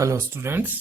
Hello students,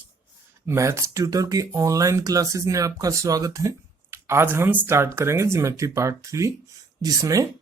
maths tutor की online classes में आपका स्वागत है। आज हम स्टार्ट करेंगे ज्योमेट्री पार्ट 3, जिसमें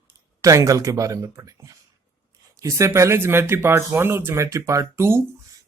ट्रायंगल के बारे में पढ़ेंगे। इससे पहले ज्योमेट्री पार्ट 1 और ज्योमेट्री पार्ट 2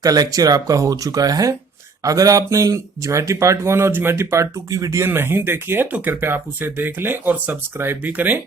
का लेक्चर आपका हो चुका है। अगर आपने ज्योमेट्री पार्ट 1 और ज्योमेट्री पार्ट 2 की वीडियो नहीं देखी है तो कृपया आप उसे देख लें और सब्सक्राइब भी करें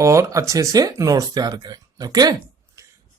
और अच्छे से नोट्स तैयार करें। ओके,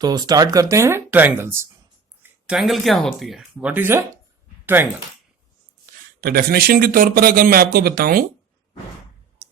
तो स्टार्ट करते हैं। ट्रायंगल्स। ट्रायंगल क्या होती है? What is a triangle? तो डेफिनेशन के तौर पर अगर मैं आपको बताऊं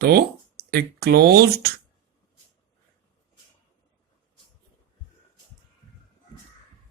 तो एक closed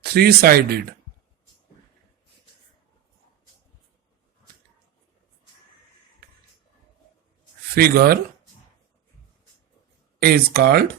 three sided figure is called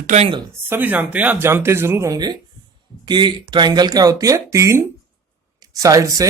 triangle. सभी जानते हैं, आप जानते जरूर होंगे कि ट्रायंगल क्या होती है। तीन साइड से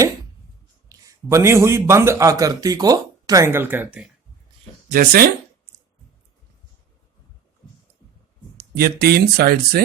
बनी हुई बंद आकृति को ट्रायंगल कहते हैं। जैसे ये तीन साइड से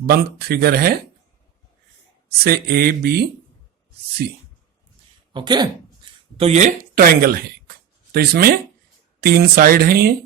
बंद फिगर है, से ए बी सी। ओके, तो ये ट्रायंगल है एक। तो इसमें तीन साइड हैं, ये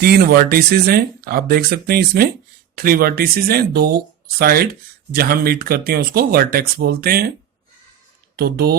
तीन वर्टिसेस हैं। आप देख सकते हैं इसमें 3 वर्टिसेस हैं। दो साइड जहां मीट करती हैं उसको वर्टेक्स बोलते हैं। तो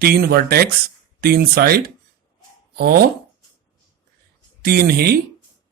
तीन वर्टेक्स, तीन साइड और तीन ही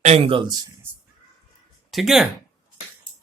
एंगल्स हैं। ठीक है,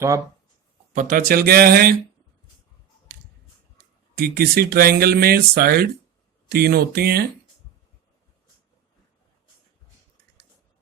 तो आप पता चल गया है कि किसी ट्रायंगल में साइड तीन होती हैं,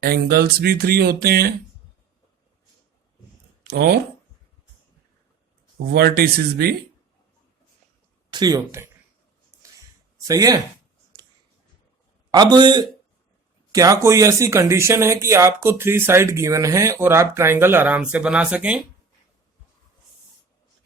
एंगल्स भी 3 होते हैं और वर्टिसेस भी 3 होते हैं। सही है। अब क्या कोई ऐसी कंडीशन है कि आपको 3 साइड गिवन है और आप ट्रायंगल आराम से बना सकें?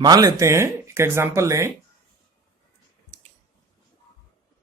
मान लेते हैं, एक एग्जांपल लें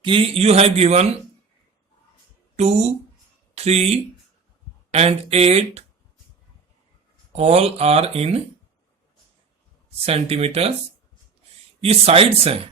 कि you have given 2, 3 and 8 all are in centimeters. ये साइड्स हैं,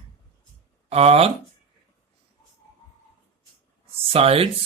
are sides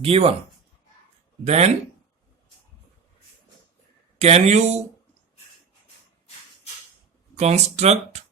given. Then can you construct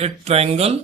a triangle?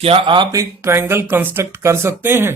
क्या आप एक ट्रायंगल कंस्ट्रक्ट कर सकते हैं?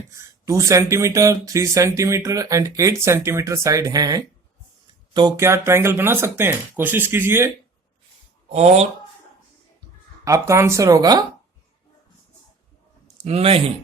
2 centimetre, 3 centimetre and 8 centimetre side हैं, तो क्या ट्रायंगल बना सकते हैं? कोशिश कीजिए और आपका आंसर होगा नहीं,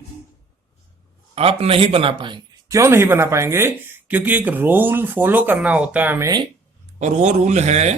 आप नहीं बना पाएंगे। क्यों नहीं बना पाएंगे? क्योंकि एक रूल फॉलो करना होता है हमें, और वो रूल है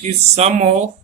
कि sum of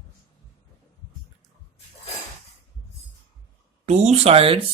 two sides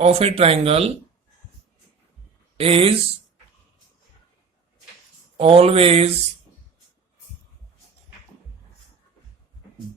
of a triangle is always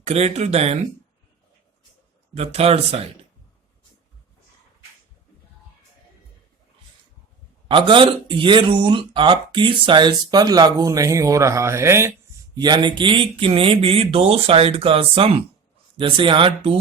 greater than the third side. अगर ये रूल आपकी साइड्स पर लागू नहीं हो रहा है, यानी कि किन्हीं भी दो साइड का सम, जैसे यहां 2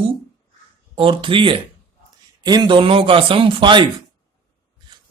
और 3 है, इन दोनों का सम 5,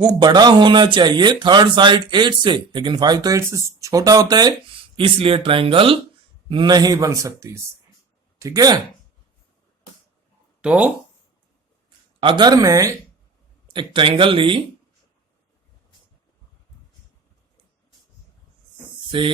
वो बड़ा होना चाहिए थर्ड साइड 8 से, लेकिन 5 तो 8 से छोटा होता है, इसलिए ट्रायंगल नहीं बन सकती। ठीक है, तो अगर मैं एक ट्रायंगल ली, से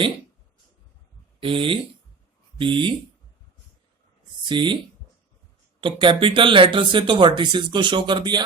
ए बी सी, तो कैपिटल लेटर से तो वर्टिसेस को शो कर दिया,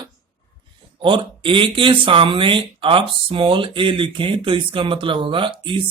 और ए के सामने आप स्मॉल ए लिखें तो इसका मतलब होगा इस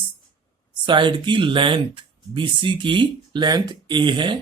साइड की लेंथ, बीसी की लेंथ ए है।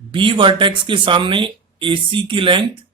बी वर्टेक्स के सामने एसी की लेंथ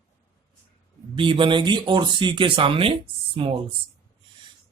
बी बनेगी और सी के सामने स्मॉल सी।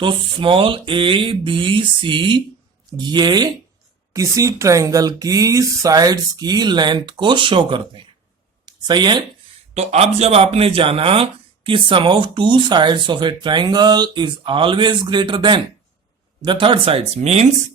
तो स्मॉल ए बी सी ये किसी ट्रायंगल की साइड्स की लेंथ को शो करते हैं। सही है। तो अब जब आपने जाना कि sum of two sides of a triangle is always greater than the third sides, means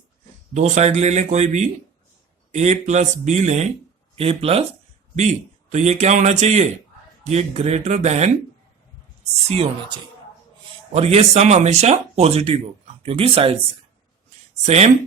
दो साइड ले लें कोई भी, ए प्लस बी लें, ए प्लस बी, तो ये क्या होना चाहिए, ये ग्रेटर देन सी होना चाहिए, और ये सम हमेशा पॉजिटिव होगा क्योंकि साइड से। सेम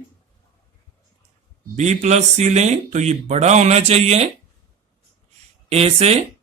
बी प्लस सी लें तो ये बड़ा होना चाहिए ए से,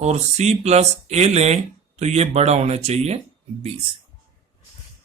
और सी प्लस ए लें तो ये बड़ा होना चाहिए बी से।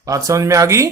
बात समझ में आ गई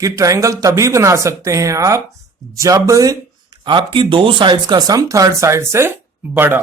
कि ट्राइंगल तभी बना सकते हैं आप जब आपकी दो साइड्स का सम थर्ड साइड से बड़ा।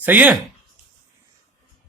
सही है,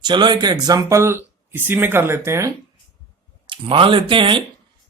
चलो एक एग्जांपल इसी में कर लेते हैं। मान लेते हैं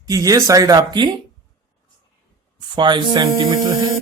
कि ये साइड आपकी 5 सेंटीमीटर है,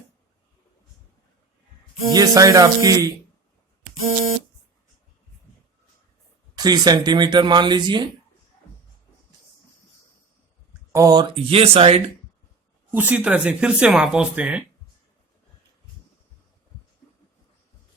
ये साइड आपकी 3 सेंटीमीटर मान लीजिए, और ये साइड उसी तरह से फिर से वहां पहुंचते हैं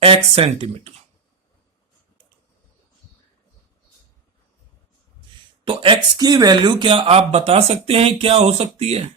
x सेंटीमीटर। तो x की वैल्यू क्या आप बता सकते हैं क्या हो सकती है?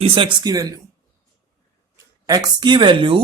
इस x की वैल्यू, x की वैल्यू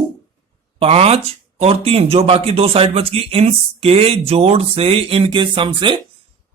5 और 3 जो बाकी दो साइड बच गई, इनके जोड़ से, इनके सम से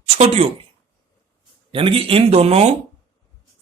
छोटी होगी, यानी कि इन दोनों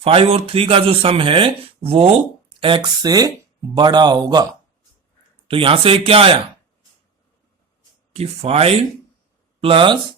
5 और 3 का जो सम है वो x से बड़ा होगा। तो यहां से क्या आया कि 5 प्लस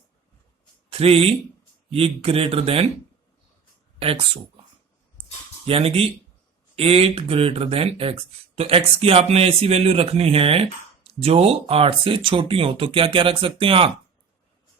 3 ये ग्रेटर देन x होगा, यानी कि 8 ग्रेटर देन x। तो x की आपने ऐसी वैल्यू रखनी है जो 8 से छोटी हो, तो क्या क्या रख सकते हैं आप,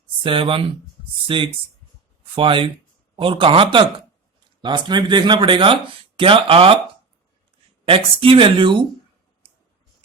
7, 6, 5, और कहां तक, लास्ट में भी देखना पड़ेगा, क्या आप x की वैल्यू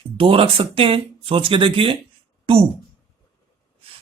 2 रख सकते हैं? सोच के देखिए, 2,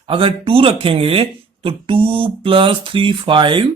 अगर 2 रखेंगे तो 2 प्लस 3 5,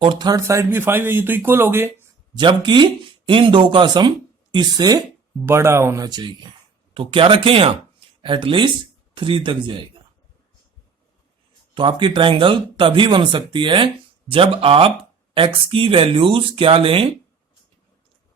और थर्ड साइड भी 5 है, ये तो इक्वल हो गए, जबकि इन दो का सम इससे बड़ा होना चाहिए। तो क्या रखें यहां, एटलीस्ट 3 तक जाएगा। तो आपकी ट्रायंगल तभी बन सकती है जब आप x की वैल्यूज क्या लें,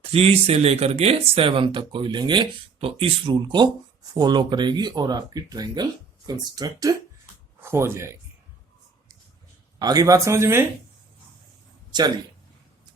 3 से लेकर के 7 तक कोई लेंगे, तो इस रूल को फॉलो करेगी और आपकी ट्रायंगल कंस्ट्रक्ट हो जाएगी। आगे बात समझ में? चलिए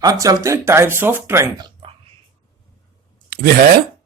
अब चलते हैं टाइप्स ऑफ ट्रायंगल पर। वे है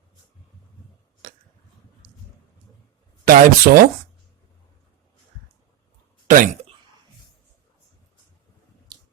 टाइप्स ऑफ ट्रायंगल।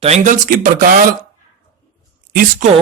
ट्रायंगल्स के प्रकार, इसको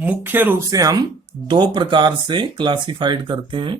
मुख्य रूप से हम 2 प्रकार से क्लासिफाइड करते हैं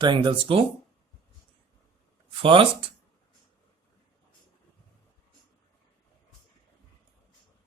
ट्रायंगल्स को। फर्स्ट,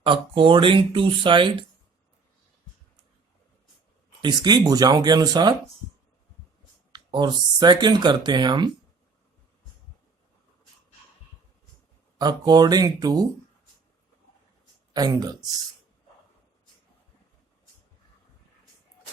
अकॉर्डिंग टू साइड, इसकी भुजाओं के अनुसार, और सेकंड करते हैं हम अकॉर्डिंग टू एंगल्स,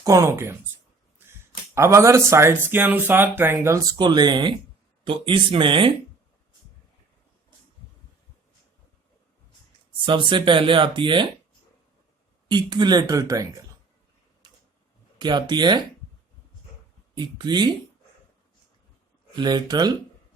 कोणों के अनुसार। अब अगर साइड्स के अनुसार ट्रायंगल्स को लें तो इसमें सबसे पहले आती है इक्विलेटरल ट्रायंगल। क्या आती है? Equilateral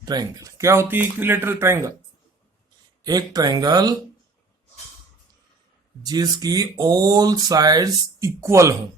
triangle. क्या होती है इक्विलेटरल ट्रायंगल? एक ट्रायंगल जिसकी ऑल साइड्स इक्वल हो,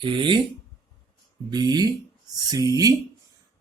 ए बी सी,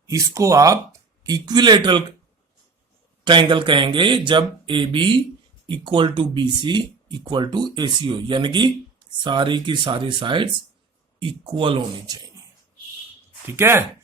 इसको आप इक्विलेटरल ट्रायंगल कहेंगे जब A B equal to B C equal to A C हो, यानी कि सारी की सारी साइड्स इक्वल होनी चाहिए। ठीक है,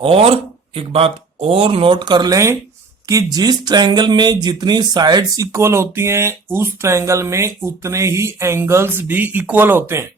और एक बात और नोट कर लें कि जिस ट्रायंगल में जितनी साइड्स इक्वल होती हैं उस ट्रायंगल में उतने ही एंगल्स भी इक्वल होते हैं।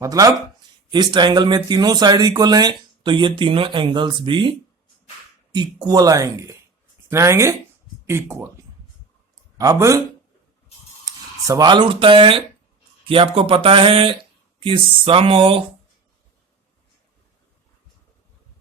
मतलब इस ट्रायंगल में तीनों साइड इक्वल हैं तो ये तीनों एंगल्स भी इक्वल आएंगे। कितने आएंगे? इक्वल। अब सवाल उठता है कि आपको पता है कि sum of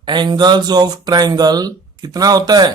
angles of triangle कितना होता है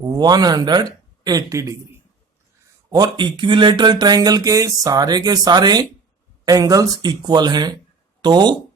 180 डिग्री। और इक्विलेटरल ट्राइंगल के सारे एंगल्स इक्वल हैं, तो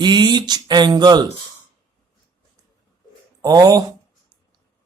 each angle of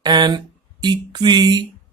an equilateral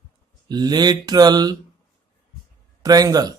triangle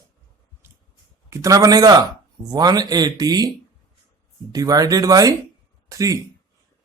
कितना बनेगा 180 डिवाइडेड बाई 3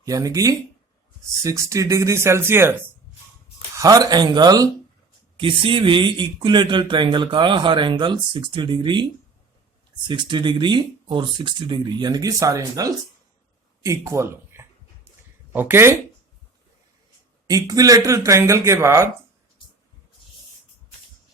यानी कि 60 डिग्री सेल्सियस। हर एंगल किसी भी इक्विलेटरल ट्रायंगल का हर एंगल 60 डिग्री, 60 डिग्री और 60 डिग्री यानी कि सारे एंगल्स इक्वल होंगे। ओके, इक्विलेटरल ट्रायंगल के बाद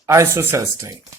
आइसोसेलेस ट्रायंगल,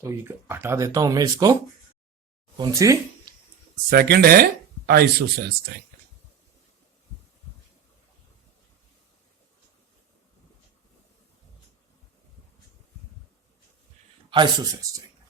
तो ये हटा देता हूं मैं इसको। कौन सी सेकंड है आइसोसेलेस ट्रायंगल। आइसोसेलेस ट्रायंगल,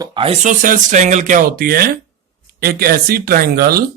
तो आइसोसेलेस ट्रायंगल क्या होती है? एक ऐसी triangle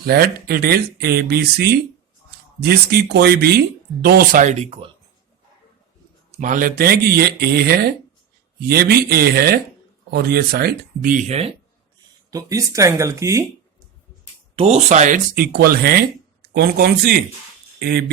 let it is ABC जिसकी कोई भी दो साइड इक्वल, मान लेते हैं कि ये A है, ये भी A है और ये साइड B है। तो इस ट्रायंगल की दो साइड्स इक्वल हैं, कौन कौन सी? AB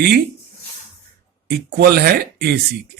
इक्वल है AC के,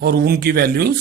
और उनकी वैल्यूज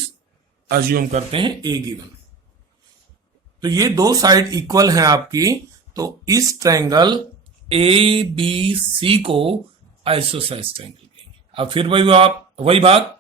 अज्यूम करते हैं A गिवन। तो ये दो साइड इक्वल हैं आपकी, तो इस ट्रायंगल ABC को आइसोसेलेस ट्रायंगल कहेंगे। अब फिर वही बात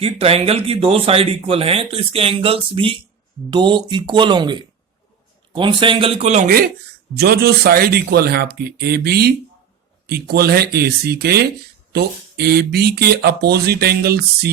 कि ट्रायंगल की दो साइड इक्वल हैं तो इसके एंगल्स भी दो इक्वल होंगे। कौन से एंगल इक्वल होंगे? जो जो साइड इक्वल है आपकी, AB इक्वल है AC के, तो AB के अपोजिट एंगल C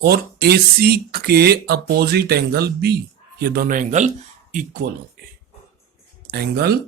और AC के अपोजिट एंगल B, ये दोनों एंगल इक्वल होंगे। Angle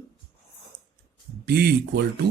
B equal to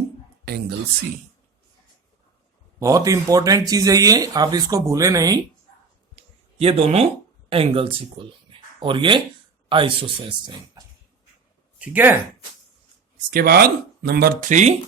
angle C, बहुत इंपॉर्टेंट चीज है ये, आप इसको भूले नहीं। ये दोनों एंगल्स इक्वल होंगे और ये आइसोसेलेस ट्रायंगल, ठीक है। इसके बाद number 3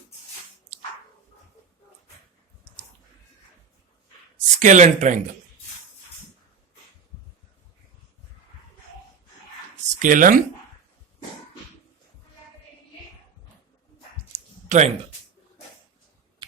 scalene triangle. Scalene triangle,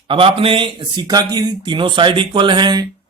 अब आपने सीखा कि तीनों साइड इक्वल हैं,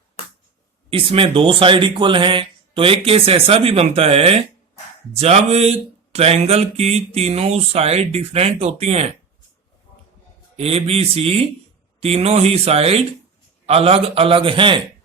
इसमें दो साइड इक्वल हैं। तो एक केस ऐसा भी बनता है जब ट्रायंगल की तीनों साइड डिफरेंट होती हैं। ABC तीनों ही साइड अलग अलग हैं,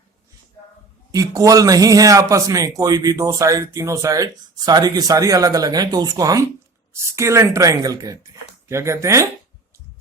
इक्वल नहीं है आपस में, कोई भी दो साइड, तीनों साइड सारी की सारी अलग अलग हैं, तो उसको हम स्केलन ट्रायंगल कहते हैं। क्या कहते हैं?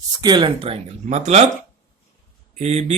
Scalene triangle. मतलब AB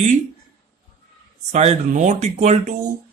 side not equal to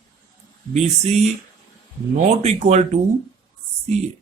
BC not equal to CA,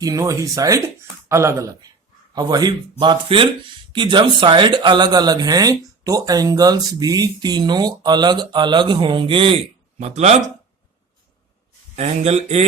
तीनों ही साइड अलग अलग है। अब वही बात फिर कि जब साइड अलग अलग हैं तो एंगल्स भी तीनों अलग अलग होंगे। मतलब angle A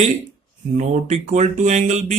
not equal to angle B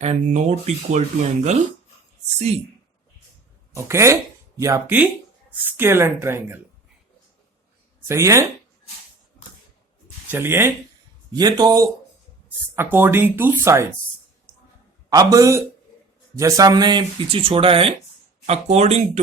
and not equal to angle C। Okay, ये आपकी स्केलन ट्रायंगल, सही है। चलिए, ये तो अकॉर्डिंग टू साइड्स। अब जैसा हमने पीछे छोड़ा है, अकॉर्डिंग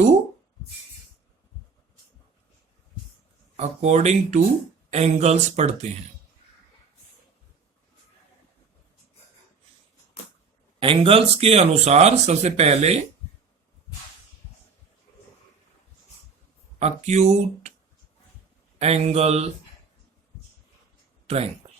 टू एंगल्स पढ़ते हैं। एंगल्स के अनुसार सबसे पहले acute angle triangle.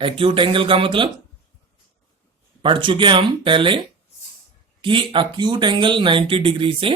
Acute angle का मतलब पढ़ चुके हम पहले कि अक्यूट एंगल 90 डिग्री से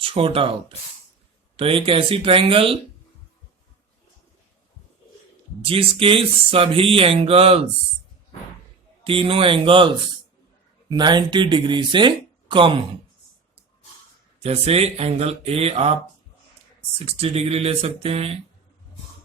छोटा होता है। तो एक ऐसी ट्रायंगल जिसके सभी एंगल्स, तीनों एंगल्स 90 डिग्री से कम हो। जैसे एंगल A आप 60 डिग्री ले सकते हैं,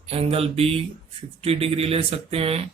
एंगल बी 50 डिग्री ले सकते हैं,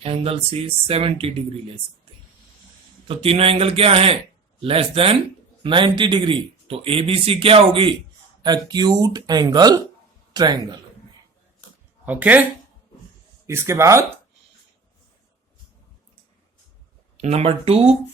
एंगल सी 70 डिग्री ले सकते हैं। तो तीनों एंगल क्या है? Less than 90 degree. तो एबीसी क्या होगी? Acute angle triangle. ओके, इसके बाद number 2,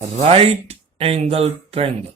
right angle triangle.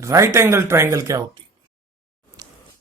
Right angle triangle क्या होती है?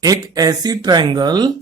एक ऐसी ट्रायंगल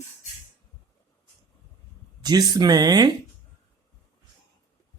जिसमें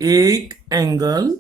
एक एंगल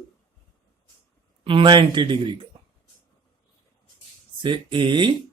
90 डिग्री का, से A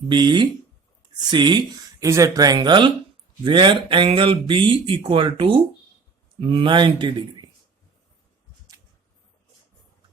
B C is a triangle where angle B equal to 90 degree,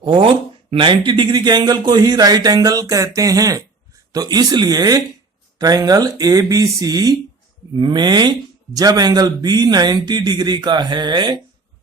और 90 डिग्री के एंगल को ही राइट एंगल कहते हैं। तो इसलिए ट्रायंगल ABC में जब एंगल B 90 डिग्री का है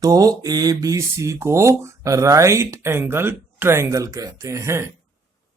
तो ABC को राइट एंगल ट्रायंगल कहते हैं।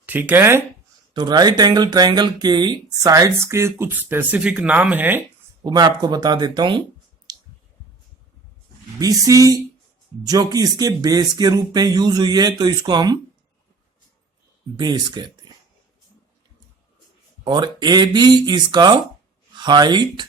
ठीक है, तो राइट एंगल ट्रायंगल के साइड्स के कुछ स्पेसिफिक नाम हैं, वो मैं आपको बता देता हूं। बीसी जो कि इसके बेस के रूप में यूज हुई है, तो इसको हम बेस कहते हैं। और ए बी इसका हाइट,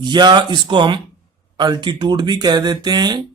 या इसको हम अल्टीट्यूड भी कह देते हैं,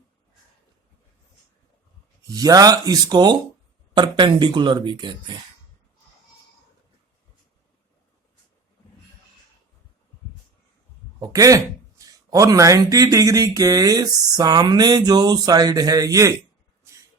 या इसको परपेंडिकुलर भी कहते हैं। ओके, और 90 डिग्री के सामने जो साइड है ये,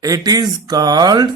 इट इज कॉल्ड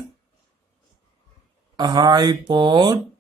हाइपोटेन्यूज।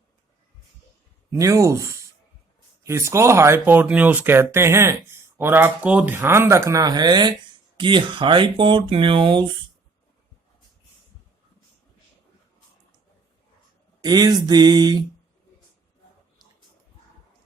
इसको हाइपोटेन्यूज कहते हैं। और आपको ध्यान रखना है कि hypotenuse is the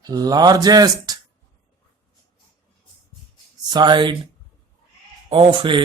largest side of a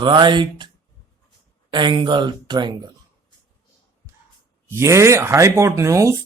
right angle triangle। ये हाइपोटेन्यूज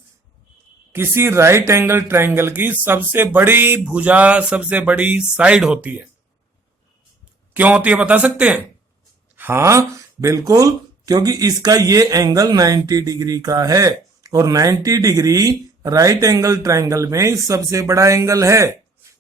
किसी राइट एंगल ट्रायंगल की सबसे बड़ी भुजा, सबसे बड़ी साइड होती है। क्यों होती है बता सकते हैं? हाँ बिल्कुल, क्योंकि इसका ये एंगल 90 डिग्री का है, और 90 डिग्री राइट एंगल ट्रायंगल में सबसे बड़ा एंगल है।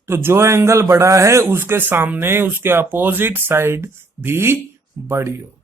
तो जो एंगल बड़ा है उसके सामने उसके अपोजिट साइड भी बड़ी होगी।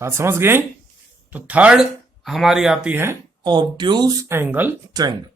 बात समझ गए? तो थर्ड हमारी आती है obtuse angle triangle.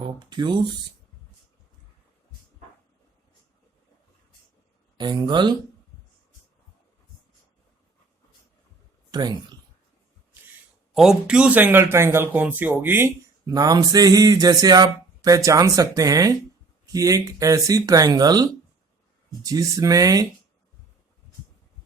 Obtuse angle triangle. Obtuse angle triangle कौन सी होगी? नाम से ही जैसे आप पहचान सकते हैं कि एक ऐसी ट्रायंगल जिसमें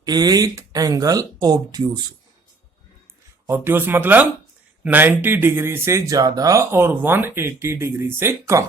एक एंगल ऑब्ट्यूज हो। ऑब्ट्यूज मतलब 90 डिग्री से ज्यादा और 180 डिग्री से कम,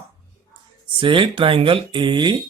से ट्रायंगल ए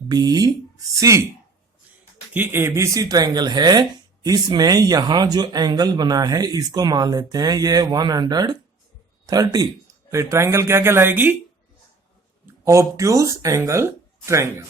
बी सी की एबीसी ट्रायंगल है। इसमें यहां जो एंगल बना है इसको मान लेते हैं ये 130। तो ट्रायंगल क्या कहलाएगी? Obtuse angle triangle.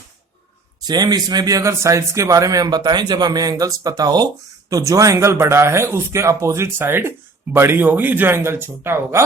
सेम इसमें भी अगर साइड्स के बारे में हम बताएं, जब हमें एंगल्स पता हो तो जो एंगल बड़ा है उसके अपोजिट साइड बड़ी होगी, जो एंगल छोटा होगा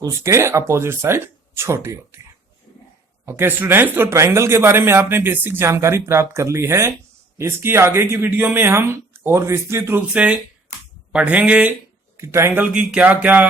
उसके अपोजिट साइड छोटी होती है। ओके स्टूडेंट्स, तो ट्रायंगल के बारे में आपने बेसिक जानकारी प्राप्त कर ली है। इसकी आगे की वीडियो में हम और विस्तृत रूप से पढ़ेंगे कि ट्रायंगल की क्या क्या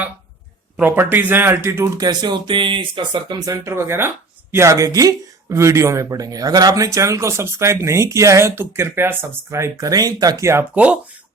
प्रॉपर्टीज हैं, अल्टीट्यूड कैसे होते हैं, इसका सर्कमसेंटर वगैरह, ये आगे की वीडियो में पढ़ेंगे। अगर आपने चैनल को सब्सक्राइब नहीं किया है तो कृपया सब्सक्राइब करें ताकि आपको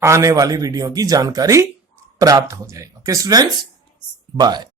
आने वाली वीडियो की जानकारी प्राप्त हो जाए। Okay students, bye.